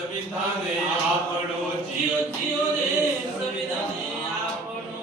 સંવિધાને આપણો જીઓ જીઓ રે સંવિધાને આપણો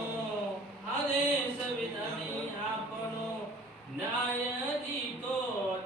હારે સંવિધાને આપણો ન્યાય જીતો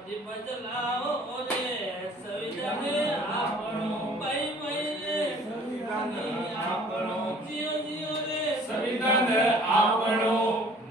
બદલાવો રે સંવિધાને આપણો ભાઈ ભાઈ રે સંવિધાને આપણો જીઓ જીઓ રે સંવિધાન આપણો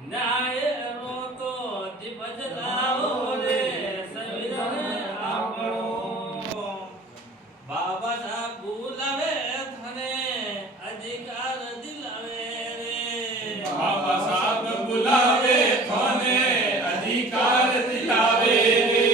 ન્યાય રોતો બદલાવો રે સંવિધાને આપણો બાબા સાહેબ બોલાવે થને અધિકાર દિલાવે રે બાબા સાહેબ બોલાવે તને અધિકાર દિલાવે રે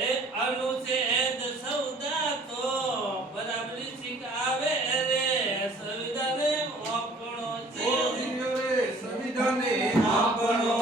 એ અનુચ્છેદ 14 તો બરાબરી શીખાવે રે સંવિધાને આપણો છે સંવિધાને આપણો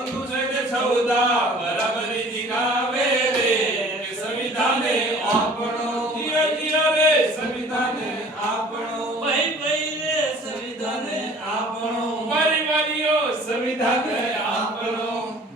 અનુચ્છેદ 14 બરાબરી શીખાવે રે કે સંવિધાને આપણો જીઓ જીઓ રે સંવિધાને આપણો ભાઈ ભાઈ રે સંવિધાને આપણો મારી વાલીઓ સંવિધાને આપણો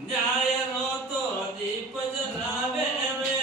ન્યાય રોતો દીપ જલાવે રે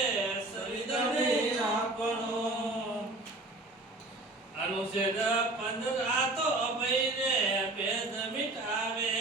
સંવિધાને આપણો અનુચ્છેદ 15 તો ભાઈ રે ભેદ મિટાવે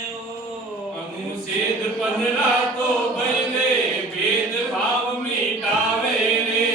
અનુચ્છેદ 15 તો બને ભેદભાવ મિટાવે રે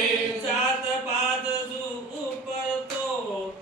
જાત પાત ઉપર તો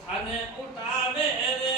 થાને ઉઠાવે રે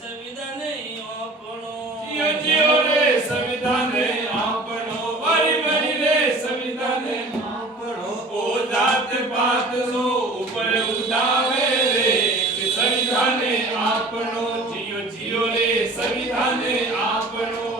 સંવિધાને આપણો જીઓ જીઓ રે સંવિધાને આપણો વારી વારી રે સંવિધાને આપણો ઓ જાત પાત સો ઉપર ઉઠાવે રે કે સંવિધાને આપણો જીઓ જીઓ રે સંવિધાને આપણો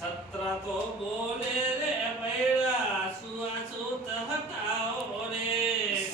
17 તો બોલે રે બૈરા સુઆછૂત હટાવો રે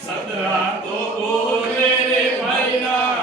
17 તો બોલે રે ભાઈના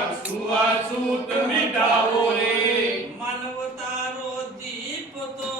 છૂત મિટાવો રે માનવતારો દીપ તો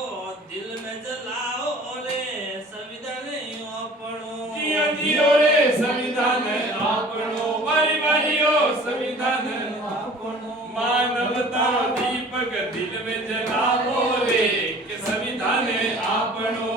દિલ મે જલાઓ રે સંવિધાને આપણો જીઓ જીઓ રે સંવિધાને આપણો વારી વારીઓ સંવિધાને આપણો માનવતા દીપક દિલ में जलाવો રે કે સંવિધાને આપણો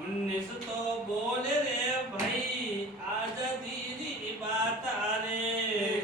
19 તો બોલે રે ભાઈ આઝાદી રી બાત રે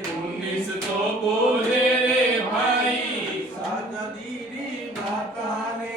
19 તો બોલે રે ભાઈ સાજાદીની બાતાને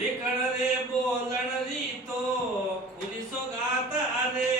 लिखण रे बोलण री तो खुली सोगात रे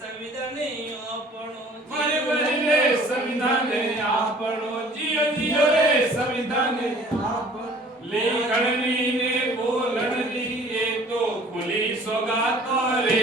संविधाने આપણો મારે મારી રે સંવિધાને આપણો જીઓ જીઓ રે સંવિધાને આપણો લેખણની ને બોલણની એ તો ખુલી સોગાતો રે